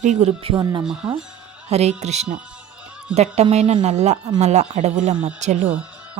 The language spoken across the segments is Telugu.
శ్రీ గురుభ్యో నమః. హరే కృష్ణ. దట్టమైన నల్లమల అడవుల మధ్యలో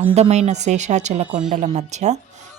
అందమైన శేషాచల కొండల మధ్య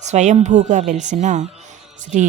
స్వయంభూగా వెలిసిన శ్రీ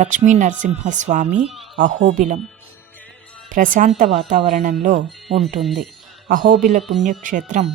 లక్ష్మీ నరసింహస్వామి అహోబిలం ప్రశాంత వాతావరణంలో ఉంటుంది. అహోబిల పుణ్యక్షేత్రం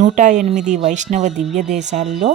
108 వైష్ణవ దివ్య దేశాల్లో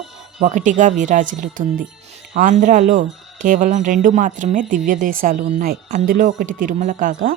ఒకటిగా విరాజిల్లుతుంది. ఆంధ్రాలో కేవలం 2 మాత్రమే దివ్య దేశాలు ఉన్నాయి. అందులో ఒకటి తిరుమల కాగా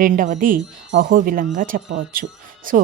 రెండవది అహోబిలంగా చెప్పవచ్చు. సో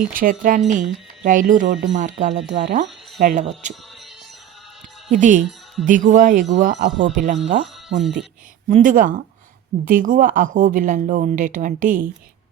ఈ క్షేత్రాన్ని రైలు రోడ్డు మార్గాల ద్వారా వెళ్ళవచ్చు. ఇది దిగువ ఎగువ అహోబిలంగా ఉంది. ముందుగా దిగువ అహోబిలంలో ఉండేటువంటి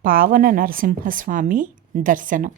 పావన నరసింహస్వామి దర్శనం.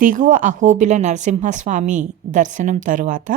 దిగువ అహోబిల నరసింహస్వామి దర్శనం తరువాత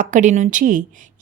అక్కడి నుంచి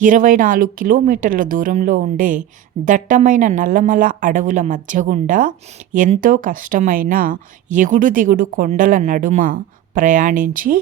24 కిలోమీటర్ల దూరంలో ఉండే దట్టమైన నల్లమల అడవుల మధ్య గుండా ఎంతో కష్టమైన ఎగుడు దిగుడు కొండల నడుమ ప్రయాణించి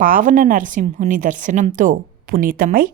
పావన నరసింహుని దర్శనంతో పునీతమై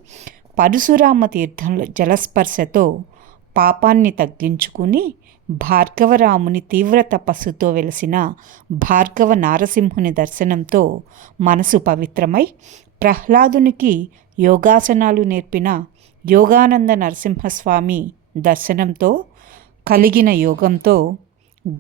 పరశురామ తీర్థం జలస్పర్శతో పాపాన్ని తగ్గించుకుని భార్గవరాముని తీవ్ర తపస్సుతో వెలిసిన భార్గవ నారసింహుని దర్శనంతో మనసు పవిత్రమై ప్రహ్లాదునికి యోగాసనాలు నేర్పిన యోగానంద నరసింహస్వామి దర్శనంతో కలిగిన యోగంతో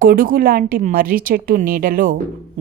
గొడుగు లాంటి మర్రి చెట్టు నీడలో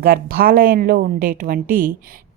గర్భాలయంలో ఉండేటువంటి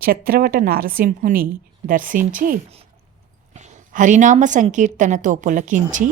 చత్రవట నారసింహుని దర్శించి హరినామ సంకీర్తనతో పులకించి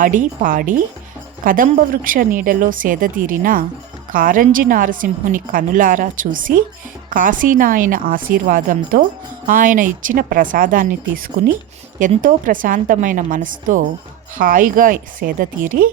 ఆడి పాడి కదంబ వృక్ష నీడలో సేదతీరిన కారంజి నారసింహుని కనులారా చూసి కాశీనాయన ఆశీర్వాదంతో ఆయన ఇచ్చిన ప్రసాదాన్ని తీసుకుని ఎంతో ప్రశాంతమైన మనసుతో హాయిగా సేదతీరి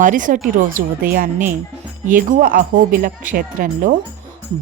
మరుసటి రోజు ఉదయాన్నే ఎగువ అహోబిల క్షేత్రంలో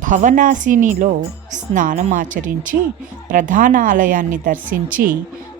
భవనాశినిలో స్నానమాచరించి ప్రధాన ఆలయాన్ని దర్శించి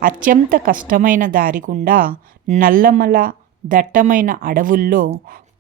అత్యంత కష్టమైన దారి గుండా నల్లమల దట్టమైన అడవుల్లో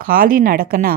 కాలినడకన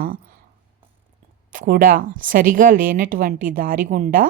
కూడా సరిగా లేనటువంటి దారి గుండా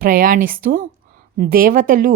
ప్రయాణిస్తూ దేవతలు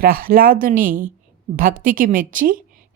ప్రహ్లాదుని భక్తికి మెచ్చి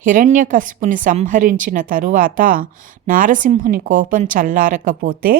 హిరణ్యకశిపుని సంహరించిన తరువాత నారసింహుని కోపం చల్లారకపోతే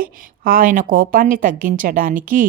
ఆయన కోపాన్ని తగ్గించడానికి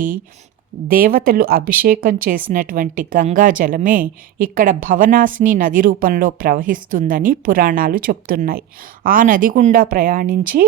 దేవతలు అభిషేకం చేసినటువంటి గంగా జలమే ఇక్కడ భవనాశిని నది రూపంలో ప్రవహిస్తుందని పురాణాలు చెప్తున్నాయి. ఆ నది గుండా ప్రయాణించి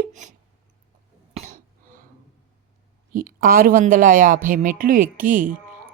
650 మెట్లు ఎక్కి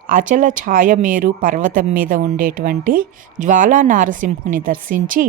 అచల ఛాయమేరు పర్వతం మీద ఉండేటువంటి జ్వాలా నారసింహుని దర్శించి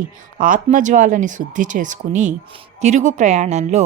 ఆత్మజ్వాలని శుద్ధి చేసుకుని తిరుగు ప్రయాణంలో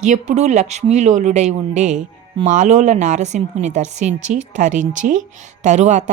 ఎప్పుడూ లక్ష్మీలోలుడై ఉండే మాలోల నారసింహుని దర్శించి తరించి తరువాత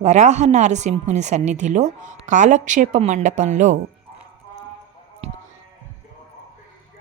వరాహ నారసింహుని సన్నిధిలో కాలక్షేప మండపంలో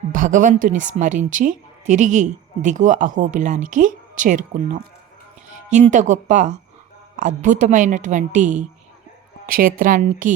భగవంతుని స్మరించి తిరిగి దిగువ అహోబిలానికి చేరుకున్నాం. ఇంత గొప్ప అద్భుతమైనటువంటి క్షేత్రానికి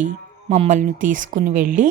మమ్మల్ని తీసుకుని వెళ్ళి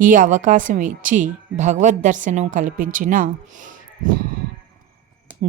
ఈ అవకాశం ఇచ్చి భగవద్ దర్శనం కల్పించిన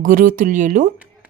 గురుతుల్యులు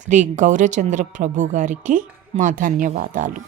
శ్రీ గౌరచంద్ర ప్రభు గారికి మా ధన్యవాదాలు.